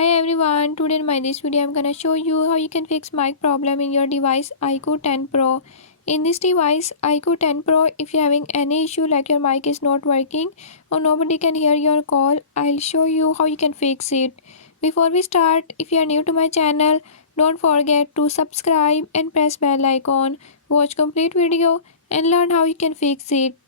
Hi everyone, today in my this video I'm gonna show you how you can fix mic problem in your device IQOO 10 Pro. In this device IQOO 10 Pro, if you're having any issue like your mic is not working or nobody can hear your call, I'll show you how you can fix it. Before we start, if you are new to my channel, don't forget to subscribe and press bell icon. Watch complete video and learn how you can fix it.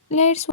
Let's